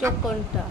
চোখ কোনটা?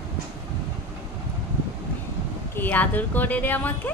কে আদর করে রে আমাকে?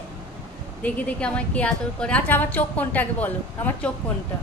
দেখি দেখি আমায় কে আদর করে। আচ্ছা আমার চোখ কোনটা আগে বলো, আমার চোখ কোনটা?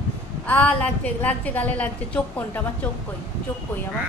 লাগছে লাগছে, গালে লাগছে। চোখ কোনটা? আমার চোখ কই? চোখ কই আমার?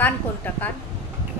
কান কোনটা? কান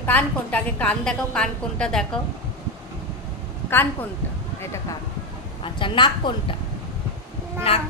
কান কোনটা? আগে কান দেখাও, কান কোনটা দেখাও। কান কোনটা? এটা কান। আচ্ছা নাক কোনটা? নাক।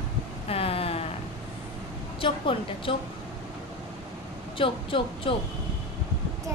চোখ কোনটা? চোখ চোখ চোখ চোখ।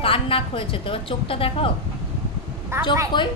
কান নাক হয়েছে তো, এবার চোখটা দেখাও। চোখ কই?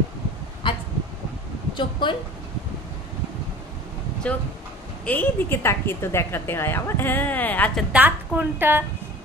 আচ্ছা চোখ কই? চোখ এই দিকে তাকিয়ে তো দেখাতে হয় আমার। হ্যাঁ আচ্ছা দাঁত কোনটা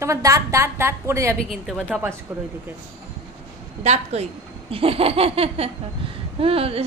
তোমার? দাঁত দাঁত দাঁত পড়ে যাবে কিন্তু এবার ধপাস করে ওইদিকে। দাঁত কই?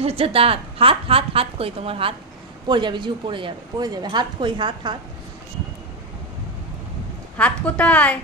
আচ্ছা দাঁত। হাত হাত হাত কই তোমার? হাত পড়ে যাবে, ঝিউ পড়ে যাবে, পড়ে যাবে। হাত কই? হাত হাত হাত কোথায়?